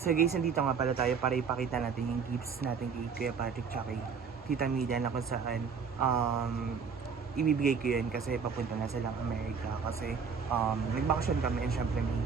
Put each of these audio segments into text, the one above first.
So guys, nandito nga pala tayo para ipakita natin yung gifts natin kay Kuya Patrick tsaka kay Tita Mida na kung saan ibibigay ko yun kasi papunta na silang Amerika kasi nagbakasyon kami and syempre may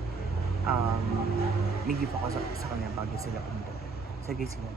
gift ako sa kanila bago sila pumunta. So guys, yun.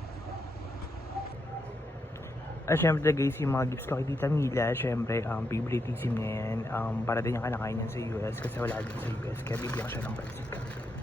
Syempre guys, yung mga gifts ko kay Tita Mila, syempre favoritism niya yan. Para din yung kanakain niyan sa US kasi wala din sa US kaya bibigyan ko siya ng bicycle card.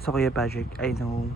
So Kuya Patrick, I know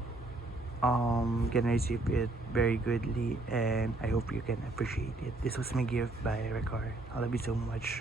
can receive it very goodly and I hope you can appreciate it. This was my gift by Record. I love you so much.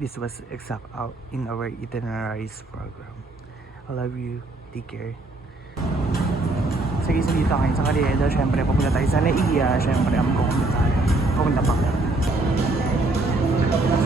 This was exact out in our itineraries program. I love you. Take care. Sige, dito kayo sa Carieda. Siyempre, papunta tayo sa Laia. Siyempre, pupunta pa kayo.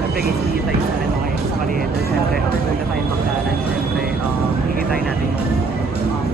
Siyempre, guys, dito tayo sa sa Carieda. Siyempre, pupunta tayo magkaran. Siyempre, higitayin natin yung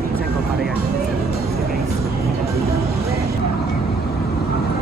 minsan ko para yan.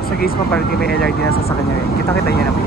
So guys, paparity may LRT na sa kanya rin. Kita-kita niya naman.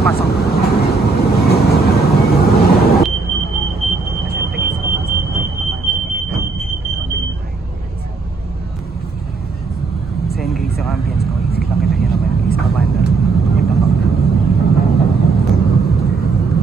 Pasok. Siyempre guys, papasok tayo. So yun guys, yung ambience ko. Kita-kita niya naman guys. Pabanda.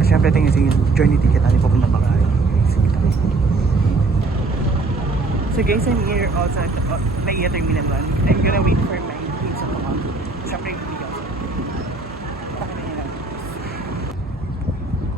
Siyempre tingin sa journey ticket natin papunta Bacay. So guys, I'm here also at Laia Terminal 1. I'm gonna wait for my pizza to come. Siyempre yung video.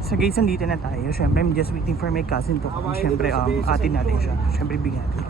So guys, nandito na tayo. Siyempre, I'm just waiting for my cousin to come. Siyempre, atin natin siya. Siyempre, bigyan natin.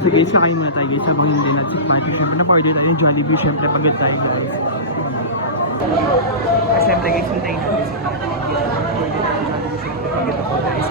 So guys, kakain muna tayo guys. Habang hindi natin si party. Siyempre, na-order tayo ng Jollibee. Siyempre, pagod tayo guys. Siyempre guys, hintayin natin si party. Order tayo ng Jollibee. Siyempre, pagod ako guys.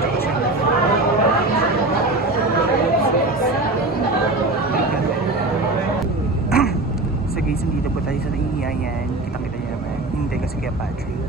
So guys, nandito po tayo sa Laia yan. Kitang-kita niya naman. Hintay kasi kaya Patrick.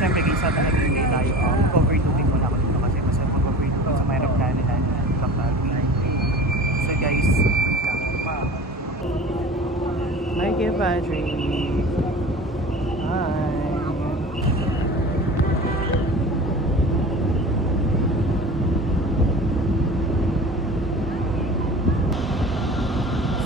Siyempre guys, sa talagang hindi tayo. Overduting muna ako dito kasi masarap mag-overduting sa may aeroplano na kapag-win. So guys, wait lang. Hi kaya Patrick. Hi.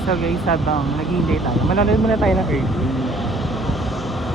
So guys, habang naghihintay tayo, manonood muna tayo ng Earthly.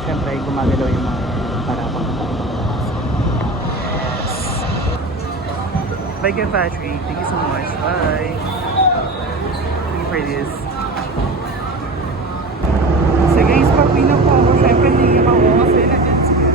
Siyempre, gumagalaw yung mga parapang na tayo. Bye kay Patrick. Thank you so much. Bye. Thank you for this. So guys, pag-uwi na po ako, siyempre hindi ako kasi na-dyan siya.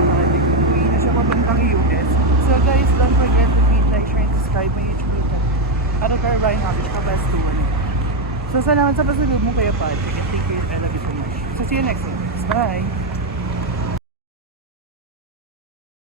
Uwi na siya papuntang US. So guys, don't forget to hit, like, share, and subscribe my YouTube channel. Ano ka, Ryan Habits ka, best to one. So salamat sa pasalubong mo kaya Patrick. And thank you and I love you so much. So see you next time. Bye!